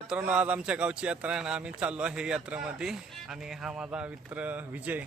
मित्रांनो, आज आमच्या गावची यात्रा आहे ना, आम्ही चाललो आहे यात्रेमध्ये आणि हा माझा मित्र विजय.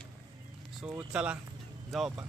सो चला जाऊ आपण.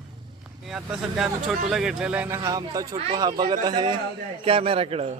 आणि आता सध्या आम्ही छोटूला घेतलेला आहे ना, हा आमचा छोटू हा बघत आहे कॅमेराकडं.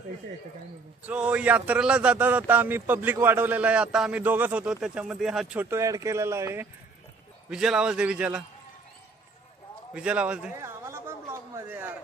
सो यात्रेला जाता जाता आम्ही पब्लिक वाढवलेला आहे. आता आम्ही दोघंच होतो, त्याच्यामध्ये हा छोटू ऍड केलेला आहे. विजयला आवाज दे, विजयला आवाज दे. आम्हाला पण ब्लॉग मध्ये यार,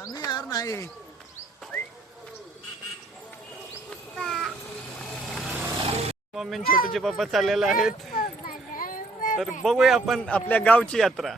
आम्ही यार नाही. मम्मी छोटूचे पप्पा चाललेले आहेत. तर बघूया आपण आपल्या गावची यात्रा.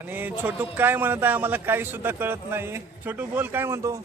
आणि छोटू काय म्हणत आहे आम्हाला काही सुद्धा कळत नाही. छोटू बोल, काय म्हणतो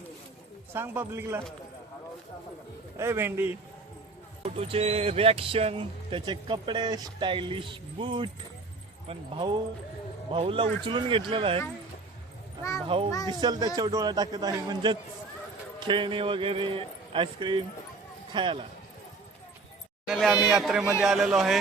सांग पब्लिकला. ए भेंडी. छोटूचे रिॲक्शन, त्याचे कपडे, स्टायलिश बूट. पण भाऊला उचलून घेतलेला आहे. भाऊ दिसेल त्याच्यावर डोळा टाकत आहे, म्हणजेच खेळणी वगैरे आईस्क्रीम खायला. आम्ही यात्रेमध्ये आलेलो आहे.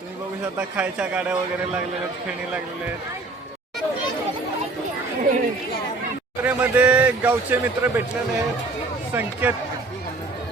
तुम्ही बघू शकता खायच्या गाड्या वगैरे लागलेल्या आहेत, खेळणी लागलेले आहेत. यात्रेमध्ये गावचे मित्र भेटलेले आहेत. संकेत,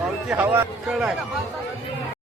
गावची हवा कडक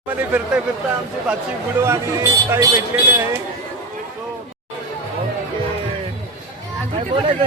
मध्ये फिरता फिरता आमची भाची गुडू आणि ताई भेटलेले आहे. काय बोलायचं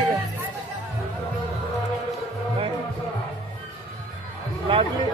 लागली.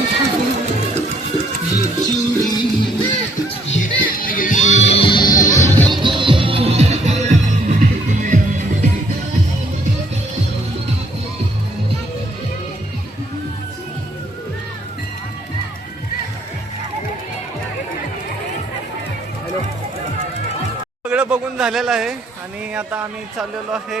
सगळं बघून झालेलं आहे आणि आता आम्ही चाललेलो आहे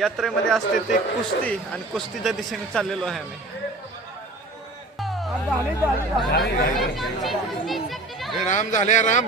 यात्रेमध्ये असते ते कुस्ती, आणि कुस्तीच्या दिशेने चाललेलो आहे आम्ही. राम झाले राम.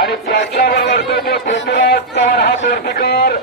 आणि त्याच्याबरोबर तो पृथ्वीराज चव्हाण हा तोरतीकर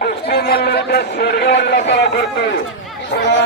कुस्ती मल्लाच्या शेडगेवाडीला सराव करतोय.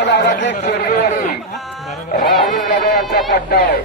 दादाची शेडगेवाडी राहुल दादा यांचा पट्टा आहे.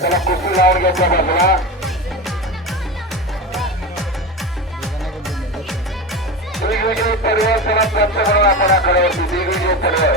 त्याला कुस्ती लावून घ्यायच्या बाजूला. वेगवेगळे परिवार त्याला प्राप्त करून आपण आखाड्यावरती वेगवेगळे परिवार.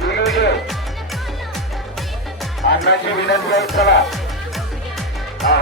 वेगवेगळे अण्णांची विनंती आहे. चला हा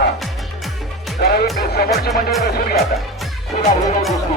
जरा एक समोरची मंडळी बसून घ्या. आता खूप आवडून गोष्टी.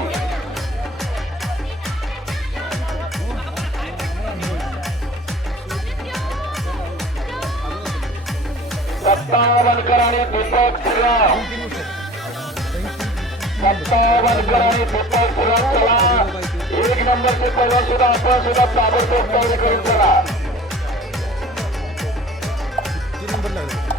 सत्ता बनकर आणि दीपक श्रीराम, सत्ता बनकर आणि दीपक श्रीराम. चला एक नंबरचे पहिला सुद्धा आपण सुद्धा ताबडतोब तयारी करून चला.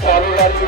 चालू झाली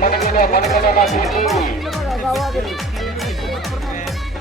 मनगेला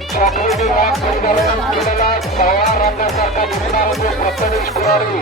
चॉकलेटी वाघ परिधान केलेला सवा रंगासारखा दिसणार होतो प्रथमेश कुरारी.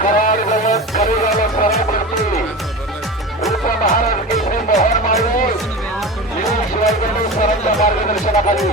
कराड जवळ करीगाला सराव करते उर्फ महाराज केशरी मोहन माळवे शिवाजी सरांच्या मार्गदर्शनाखाली.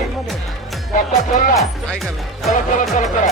पत्ता चला चला चला चला चला.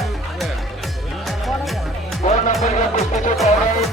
दोन नंबर या कुस्तीचे पाहुणे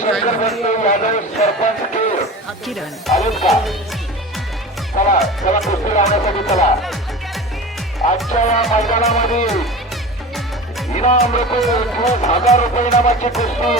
शंकर यादव सरपंच केर आलेत का? चला चला कुस्ती लावण्यासाठी चला. आजच्या या मैदानामध्ये इनाम रुपये 21,000 रुपये इनामाची कुस्ती.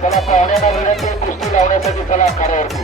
चला पाहुण्यांना विनंती कुस्ती लावण्यासाठी चला आखाड्यावरती.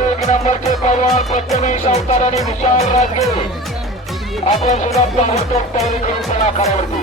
एक नंबरचे पहलवान प्रथमेश अवतार आणि विशाल राजगे आपण सुद्धा ताबडतोब तयारी करून चला आखाड्यावरती.